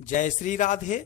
जय श्री राधे।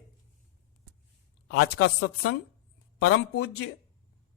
आज का सत्संग परम पूज्य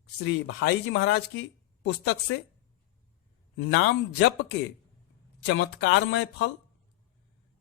श्री भाई जी महाराज की पुस्तक से नाम जप के चमत्कारमय फल,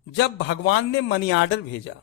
जब भगवान ने मनी आर्डर भेजा।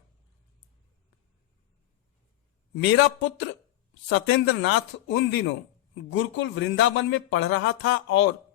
मेरा पुत्र सत्येंद्र नाथ उन दिनों गुरुकुल वृंदावन में पढ़ रहा था और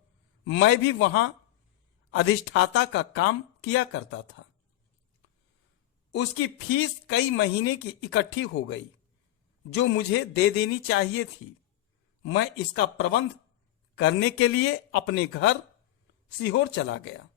मैं भी वहां अधिष्ठाता का काम किया करता था। उसकी फीस कई महीने की इकट्ठी हो गई जो मुझे दे देनी चाहिए थी। मैं इसका प्रबंध करने के लिए अपने घर सीहोर चला गया।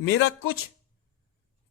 मेरा कुछ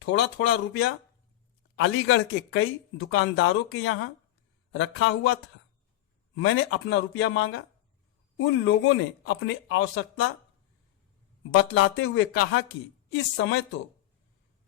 थोड़ा थोड़ा रुपया अलीगढ़ के कई दुकानदारों के यहां रखा हुआ था। मैंने अपना रुपया मांगा। उन लोगों ने अपनी आवश्यकता बतलाते हुए कहा कि इस समय तो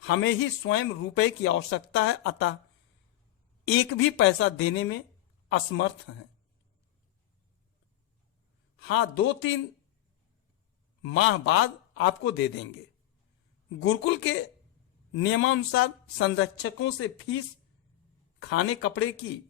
हमें ही स्वयं रुपए की आवश्यकता है, अतः एक भी पैसा देने में असमर्थ हैं। हाँ, 2-3 माह बाद आपको दे देंगे। गुरुकुल के नियमानुसार संरक्षकों से फीस खाने कपड़े की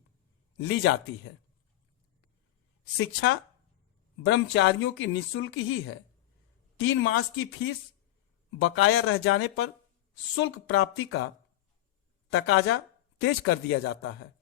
ली जाती है। शिक्षा ब्रह्मचारियों की निःशुल्क ही है। 3 मास की फीस बकाया रह जाने पर शुल्क प्राप्ति का तकाजा तेज कर दिया जाता है।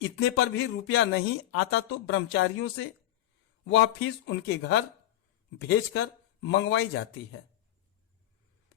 इतने पर भी रुपया नहीं आता तो ब्रह्मचारियों से वह फीस उनके घर भेजकर मंगवाई जाती है।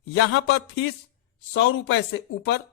यहां पर फीस 100 रुपए से ऊपर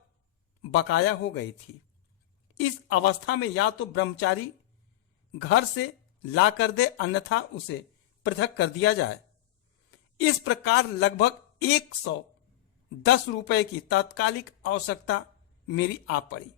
बकाया हो गई थी। इस अवस्था में या तो ब्रह्मचारी घर से ला कर दे, अन्यथा उसे पृथक कर दिया जाए। इस प्रकार लगभग 110 रुपए की तात्कालिक आवश्यकता मेरी आ पड़ी।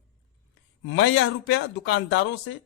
मैं यह रुपया दुकानदारों से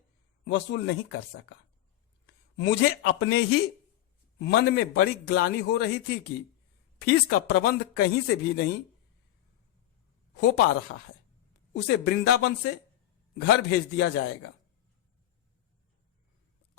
वसूल नहीं कर सका। मुझे अपने ही मन में बड़ी ग्लानि हो रही थी कि फीस का प्रबंध कहीं से भी नहीं हो पा रहा है। उसे वृंदावन से घर भेज दिया जाएगा।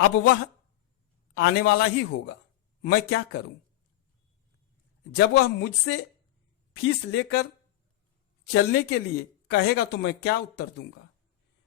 अब वह आने वाला ही होगा। मैं क्या करूं? जब वह मुझसे फीस लेकर चलने के लिए कहेगा तो मैं क्या उत्तर दूंगा?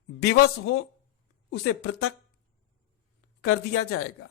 विवश हो उसे पृथक कर दिया जाएगा।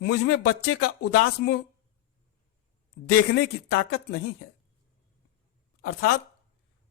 मुझ में बच्चे का उदास मुंह देखने की ताकत नहीं है, अर्थात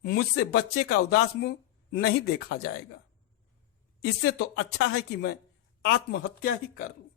मुझसे बच्चे का उदास मुंह नहीं देखा जाएगा। इससे तो अच्छा है कि मैं आत्महत्या ही कर लूं।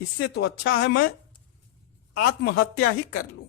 इससे तो अच्छा है मैं आत्महत्या ही कर लूं।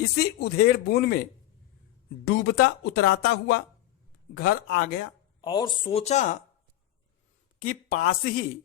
इसी उधेड़ बून में डूबता उतराता हुआ घर आ गया और सोचा कि पास ही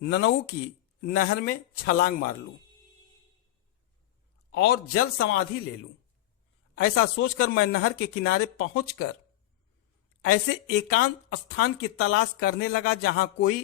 ननऊ की नहर में छलांग मार लूं और जल समाधि ले लूं। ऐसा सोचकर मैं नहर के किनारे पहुंचकर ऐसे एकांत स्थान की तलाश करने लगा जहां कोई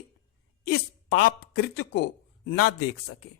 इस पाप कृत्य को ना देख सके।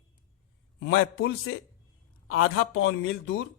मैं पुल से आधा पौन मील दूर,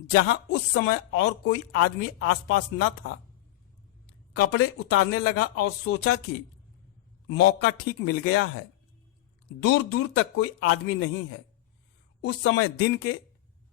जहां उस समय और कोई आदमी आसपास न था, कपड़े उतारने लगा और सोचा कि मौका ठीक मिल गया है। दूर दूर तक कोई आदमी नहीं है। उस समय दिन के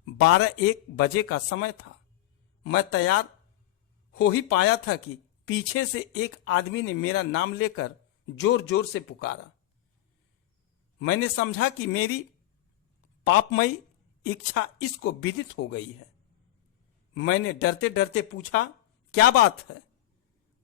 12-1 बजे का समय था। मैं तैयार हो ही पाया था कि पीछे से एक आदमी ने मेरा नाम लेकर जोर जोर से पुकारा। मैंने समझा कि मेरी पापमयी इच्छा इसको विदित हो गई है। मैंने डरते डरते पूछा, क्या बात है?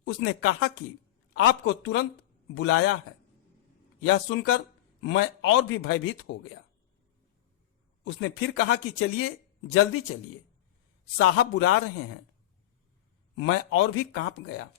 उसने कहा कि आपको तुरंत बुलाया है। यह सुनकर मैं और भी भयभीत हो गया। उसने फिर कहा कि चलिए, जल्दी चलिए, साहब बुला रहे हैं। मैं और भी कांप गया।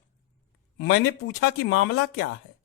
मैंने पूछा कि मामला क्या है?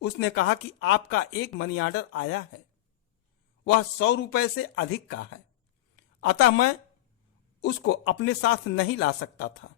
उसने कहा कि आपका एक मनी आर्डर आया है। वह 100 रुपए से अधिक का है, अतः मैं उसको अपने साथ नहीं ला सकता था।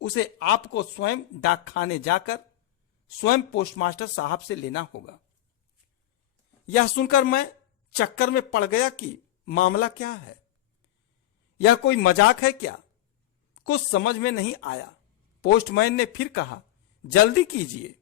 उसे आपको स्वयं डाकखाने जाकर स्वयं पोस्टमास्टर साहब से लेना होगा। यह सुनकर मैं चक्कर में पड़ गया कि मामला क्या है। यह कोई मजाक है क्या? कुछ समझ में नहीं आया। पोस्टमैन ने फिर कहा, जल्दी कीजिए,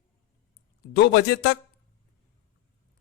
2 बजे तक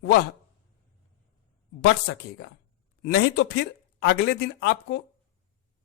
वह बढ़ सकेगा, नहीं तो फिर अगले दिन आपको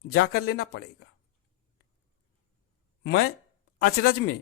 जाकर लेना पड़ेगा। मैं अचरज में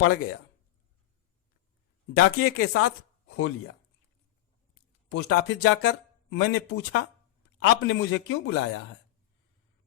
पड़ गया, डाकिये के साथ हो लिया। पोस्ट ऑफिस जाकर मैंने पूछा, आपने मुझे क्यों बुलाया है?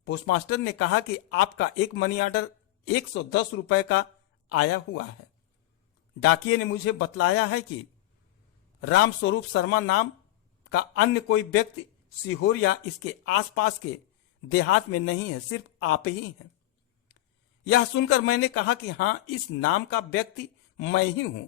पोस्टमास्टर ने कहा कि आपका एक मनी ऑर्डर 110 रुपए का आया हुआ है। डाकिये ने मुझे बतलाया है कि राम स्वरूप शर्मा नाम का अन्य कोई व्यक्ति सीहोर या इसके आसपास के देहात में नहीं है, सिर्फ आप ही हैं। यह सुनकर मैंने कहा कि हां, इस नाम का व्यक्ति मैं ही हूं,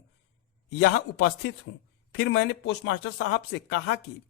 यहां उपस्थित हूं। फिर मैंने पोस्टमास्टर साहब से कहा कि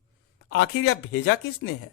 आखिर यह भेजा किसने है?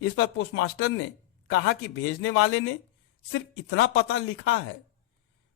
इस पर पोस्टमास्टर ने कहा कि भेजने वाले ने सिर्फ इतना पता लिखा है,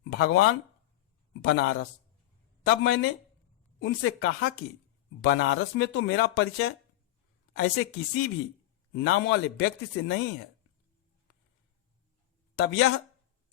भगवान, बनारस। तब मैंने उनसे कहा कि बनारस में तो मेरा परिचय ऐसे किसी भी नाम वाले व्यक्ति से नहीं है। तब यह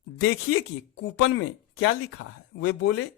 देखिए कि कूपन में क्या लिखा है। वे बोले,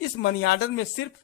इस मनी ऑर्डर में सिर्फ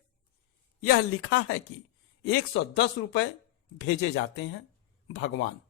यह लिखा है कि 110 रुपए भेजे जाते हैं, भगवान।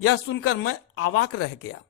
यह सुनकर मैं अवाक रह गया।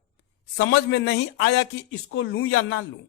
समझ में नहीं आया कि इसको लूं या ना लूं।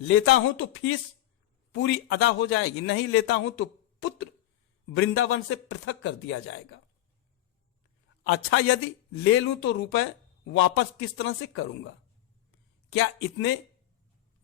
लेता हूं तो फीस पूरी अदा हो जाएगी, नहीं लेता हूं तो पुत्र वृंदावन से पृथक कर दिया जाएगा। अच्छा, यदि ले लूं तो रुपए वापस किस तरह से करूंगा? क्या इतने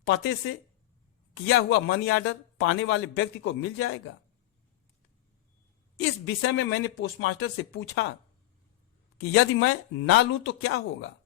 पते से किया हुआ मनी ऑर्डर पाने वाले व्यक्ति को मिल जाएगा? इस विषय में मैंने पोस्टमास्टर से पूछा कि यदि मैं ना लूं तो क्या होगा?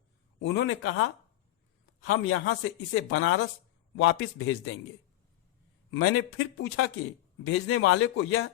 उन्होंने कहा, हम यहां से इसे बनारस वापस भेज देंगे। मैंने फिर पूछा कि भेजने वाले को यह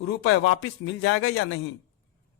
रुपए वापस मिल जाएगा या नहीं?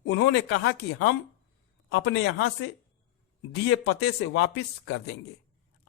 उन्होंने कहा कि हम अपने यहां से दिए पते से वापस कर देंगे,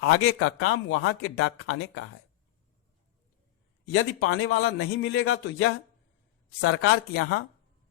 आगे का काम वहां के डाकखाने का है। यदि पाने वाला नहीं मिलेगा तो यह सरकार के यहां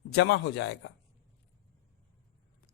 जमा हो जाएगा।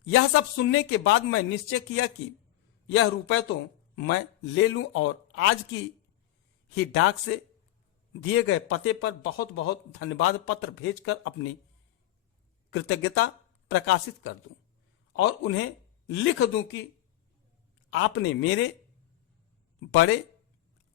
यह सब सुनने के बाद मैं निश्चय किया कि यह रुपए तो मैं ले लूं और आज की ही डाक से दिए गए पते पर बहुत बहुत धन्यवाद पत्र भेजकर अपनी कृतज्ञता प्रकाशित कर दूं और उन्हें लिख दूं कि आपने मेरे बड़े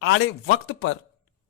आड़े वक्त पर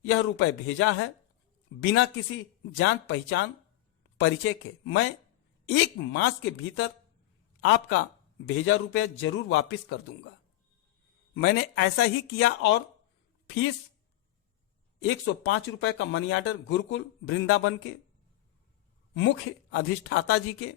यह रुपए भेजा है, बिना किसी जान पहचान परिचय के। मैं 1 मास के भीतर आपका भेजा रुपया जरूर वापस कर दूंगा। मैंने ऐसा ही किया और फीस 105 रुपए का मनी ऑर्डर गुरुकुल वृंदावन के मुख्य अधिष्ठाता जी के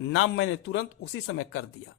नाम मैंने तुरंत उसी समय कर दिया।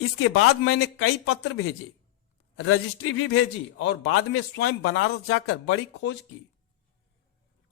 इसके बाद मैंने कई पत्र भेजे, रजिस्ट्री भी भेजी और बाद में स्वयं बनारस जाकर बड़ी खोज की,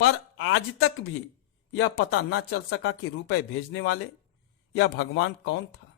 पर आज तक भी यह पता न चल सका कि रुपए भेजने वाले या भगवान कौन था।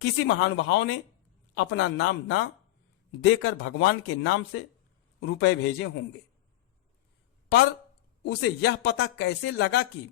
किसी महानुभाव ने अपना नाम ना देकर भगवान के नाम से रुपए भेजे होंगे, पर उसे यह पता कैसे लगा कि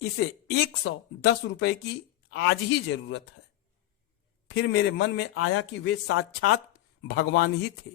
इसे 110 रुपए की आज ही जरूरत है। फिर मेरे मन में आया कि वे साक्षात भगवान ही थे।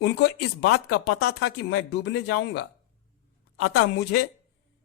उनको इस बात का पता था कि मैं डूबने जाऊंगा, अतः मुझे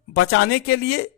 बचाने के लिए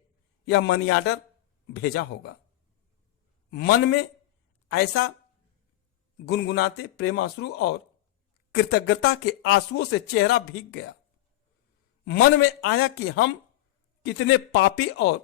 यह मनी ऑर्डर भेजा होगा। मन में ऐसा गुनगुनाते प्रेमाश्रु और कृतज्ञता के आंसुओं से चेहरा भीग गया। मन में आया कि हम कितने पापी और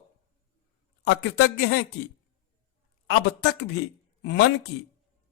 अकृतज्ञ हैं कि अब तक भी मन की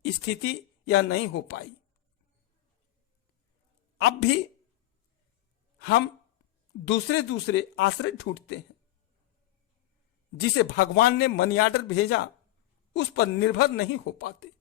स्थिति यह नहीं हो पाई। अब भी हम दूसरे आश्रय ढूंढते हैं। जिसे भगवान ने मनी ऑर्डर भेजा उस पर निर्भर नहीं हो पाते,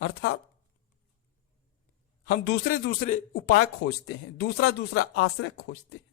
अर्थात हम दूसरे उपाय खोजते हैं, दूसरा आश्रय खोजते हैं।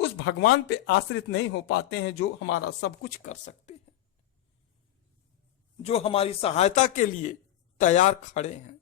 उस भगवान पे आश्रित नहीं हो पाते हैं जो हमारा सब कुछ कर सकते हैं, जो हमारी सहायता के लिए तैयार खड़े हैं।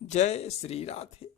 जय श्री राधे।